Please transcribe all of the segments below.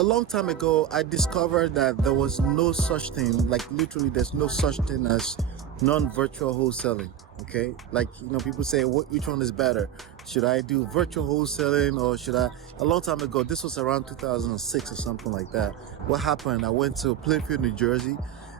a long time ago, I discovered that there was no such thing, like literally there's no such thing as non-virtual wholesaling. Okay, like, people say, which one is better? Should I do virtual wholesaling or should I? A long time ago, this was around 2006 or something like that. What happened? I went to Plainfield, New Jersey,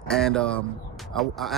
and I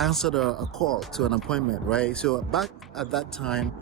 answered a call to an appointment, right? So back at that time,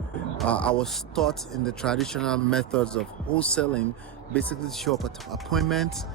I was taught in the traditional methods of wholesaling, basically show up at appointments,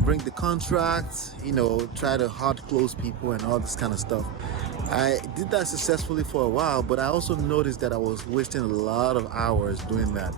bring the contract, try to hard close people and all this kind of stuff. I did that successfully for a while, but I also noticed that I was wasting a lot of hours doing that.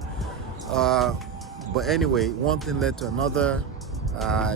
But anyway, one thing led to another.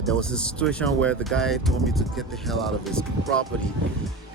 There was a situation where the guy told me to get the hell out of his property.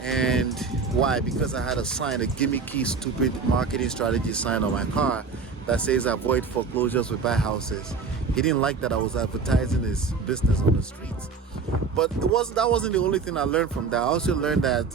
And why? Because I had a sign, a gimmicky, stupid marketing strategy sign on my car that says avoid foreclosures, we buy houses. He didn't like that I was advertising his business on the streets. But that wasn't the only thing I learned from that. I also learned that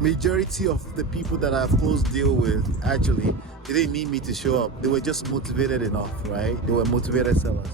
majority of the people that I've closed deal with, actually, they didn't need me to show up. They were just motivated enough, right? They were motivated sellers.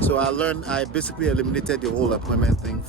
So I basically eliminated the whole appointment thing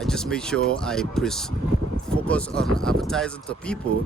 I just made sure I focus on advertising to people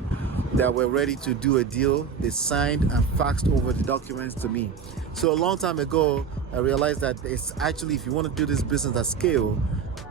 that were ready to do a deal. They signed and faxed over the documents to me. So a long time ago, I realized that it's actually, if you want to do this business at scale,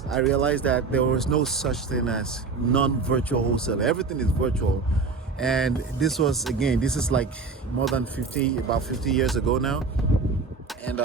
I realized that there was no such thing as non-virtual wholesale. Everything is virtual. And this is like more than about 50 years ago now. And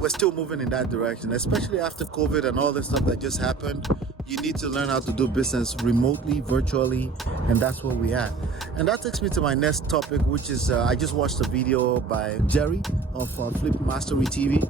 we're still moving in that direction, especially after COVID and all this stuff that just happened. You need to learn how to do business remotely, virtually, and that's where we are. And that takes me to my next topic, which is I just watched a video by Jerry of Flip Mastery TV,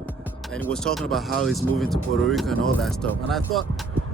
and he was talking about how he's moving to Puerto Rico and all that stuff. And I thought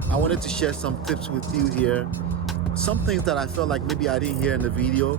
I wanted to share some tips with you here. Some things that I felt like maybe I didn't hear in the video.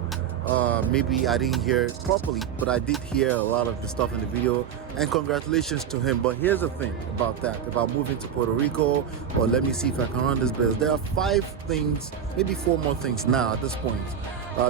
Maybe I didn't hear it properly, but I did hear a lot of the stuff in the video, and congratulations to him. But here's the thing about moving to Puerto Rico, or let me see if I can run this business. There are 5 things, maybe 4 more things now at this point,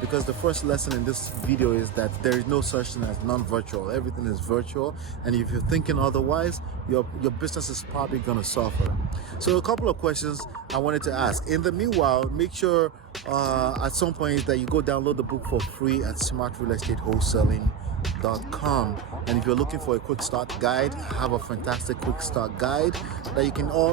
because the first lesson in this video is that there is no such thing as non-virtual. Everything is virtual, and if you're thinking otherwise, your business is probably going to suffer. So a couple of questions I wanted to ask. In the meanwhile, make sure at some point that you go download the book for free at smartrealestateWholesaling.com. And if you're looking for a quick start guide, I have a fantastic quick start guide that you can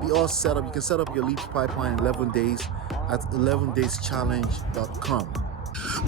be all set up. You can set up your leads pipeline in 11 days at 11dayschallenge.com.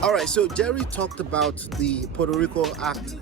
All right, so Jerry talked about the Puerto Rico Act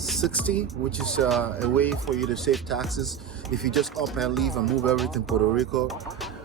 60, which is a way for you to save taxes if you just up and leave and move everything Puerto Rico.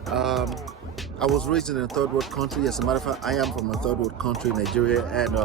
I was raised in a third world country. As a matter of fact, I am from a third world country, Nigeria, and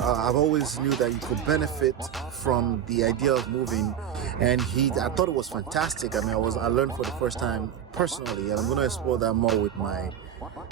I've always knew that you could benefit from the idea of moving. And I thought it was fantastic. I learned for the first time personally, and I'm going to explore that more with my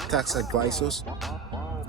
tax advisors,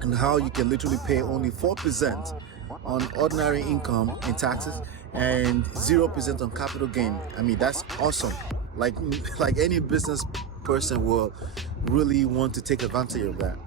and how you can literally pay only 4% on ordinary income in taxes and 0% on capital gain. That's awesome. Like any business person will really want to take advantage of that,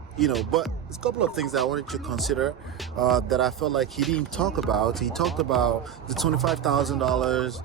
but there's a couple of things that I wanted to consider that I felt like he didn't talk about. He talked about the $25,000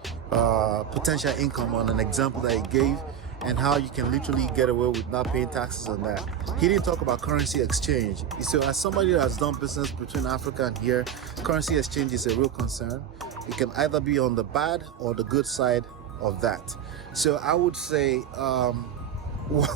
potential income on an example that he gave, and how you can literally get away with not paying taxes on that. He didn't talk about currency exchange. So as somebody that has done business between Africa and here, currency exchange is a real concern. It can either be on the bad or the good side of that. So I would say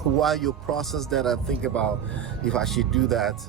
while you process that and think about if I should do that,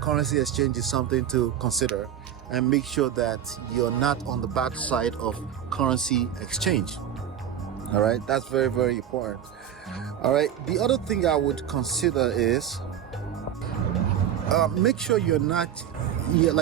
currency exchange is something to consider, and make sure that you're not on the bad side of currency exchange. All right, that's very, very important. All right, the other thing I would consider is make sure you're not, it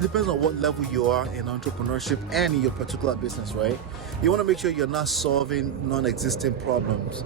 depends on what level you are in entrepreneurship and in your particular business, right? You want to make sure you're not solving non-existing problems.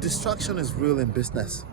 Distraction is real in business.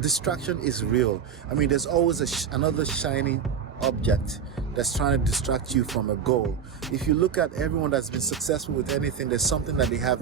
Distraction is real. There's always another shining object that's trying to distract you from a goal. If you look at everyone that's been successful with anything, there's something that they have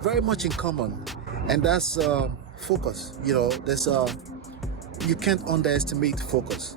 very much in common, and that's focus. You can't underestimate focus.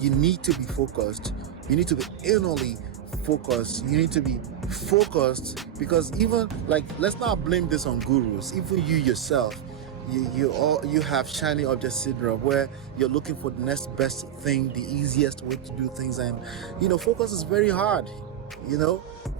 You need to be focused. You need to be inwardly focused. You need to be focused, because even like, let's not blame this on gurus. Even you yourself, you have shiny object syndrome, where you're looking for the next best thing, the easiest way to do things, and focus is very hard.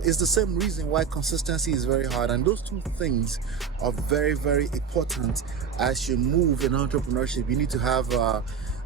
It's the same reason why consistency is very hard, and those two things are very, very important. As you move in entrepreneurship, you need to have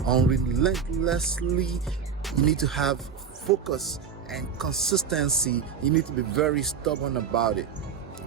unrelentlessly, you need to have focus and consistency. You need to be very stubborn about it,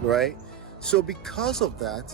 right? So because of that,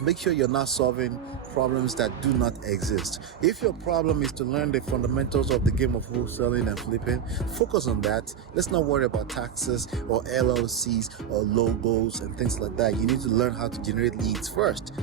make sure you're not solving problems that do not exist. If your problem is to learn the fundamentals of the game of wholesaling and flipping, focus on that. Let's not worry about taxes or LLCs or logos and things like that. You need to learn how to generate leads first.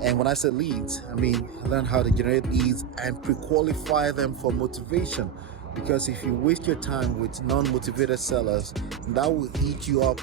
And when I say leads, I mean learn how to generate leads and pre-qualify them for motivation. Because if you waste your time with non-motivated sellers, that will eat you up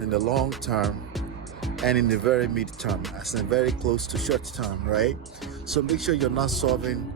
in the long term and in the very mid-term, as in very close to short term, right? So make sure you're not solving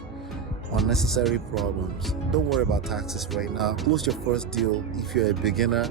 unnecessary problems. Don't worry about taxes right now. Close your first deal if you're a beginner.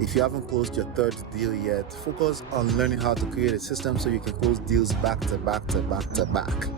If you haven't closed your third deal yet, focus on learning how to create a system so you can close deals back to back to back to back.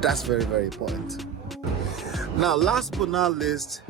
That's very, very important. Now, last but not least,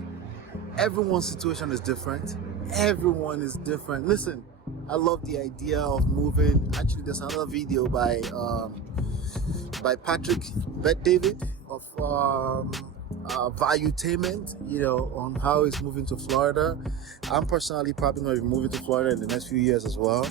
everyone's situation is different. Everyone is different. Listen, I love the idea of moving. Actually, there's another video by Patrick Bet-David of Valuetainment, on how he's moving to Florida. I'm personally probably going to be moving to Florida in the next few years as well.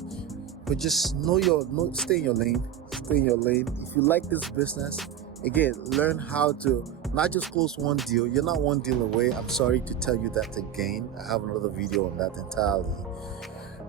But just stay in your lane. Stay in your lane. If you like this business, again, learn how to not just close one deal. You're not one deal away. I'm sorry to tell you that again. I have another video on that entirely.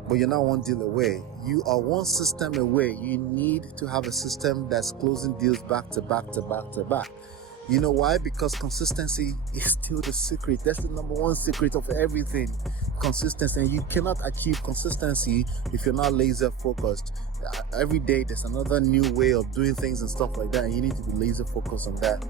But you're not one deal away. You are one system away. You need to have a system that's closing deals back to back to back to back. You know why? Because consistency is still the secret. That's the number one secret of everything. Consistency. And you cannot achieve consistency if you're not laser focused. Every day there's another new way of doing things and stuff like that, and you need to be laser focused on that.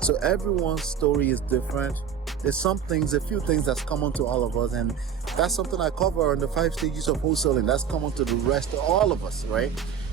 So everyone's story is different. There's a few things that's common to all of us, and that's something I cover on the 5 stages of wholesaling. That's common to the rest of all of us, right?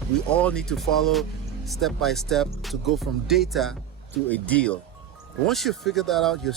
We all need to follow step by step to go from data to a deal. Once you figure that out, your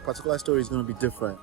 particular story is going to be different.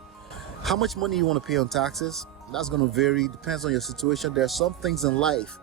How much money you want to pay on taxes, that's going to vary. Depends on your situation. There are some things in life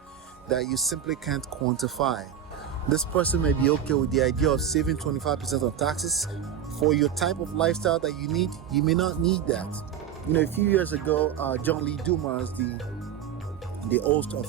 that you simply can't quantify. This person may be okay with the idea of saving 25% on taxes. For your type of lifestyle that you need, you may not need that. A few years ago, John Lee Dumas, the host of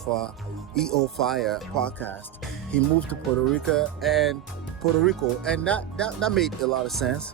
EO Fire podcast, he moved to Puerto Rico, and that made a lot of sense,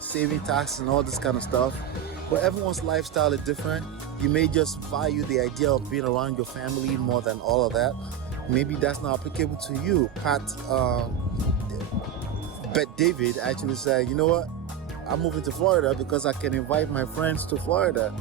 saving taxes and all this kind of stuff. But everyone's lifestyle is different. You may just value the idea of being around your family more than all of that. Maybe that's not applicable to you. Bet-David actually said, you know what? I'm moving to Florida because I can invite my friends to Florida.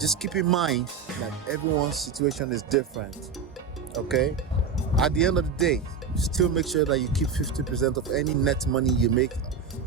Just keep in mind that everyone's situation is different, okay? At the end of the day, still make sure that you keep 50% of any net money you make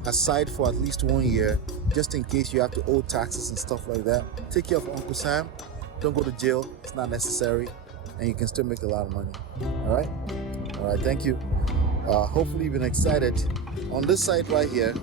aside for at least 1 year, just in case you have to owe taxes and stuff like that. Take care of Uncle Sam. Don't go to jail. It's not necessary. And you can still make a lot of money. All right, thank you. Hopefully you've been excited. On this site right here,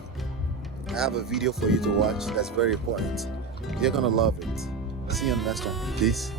I have a video for you to watch that's very important. You're gonna love it. See you on the next one. Peace.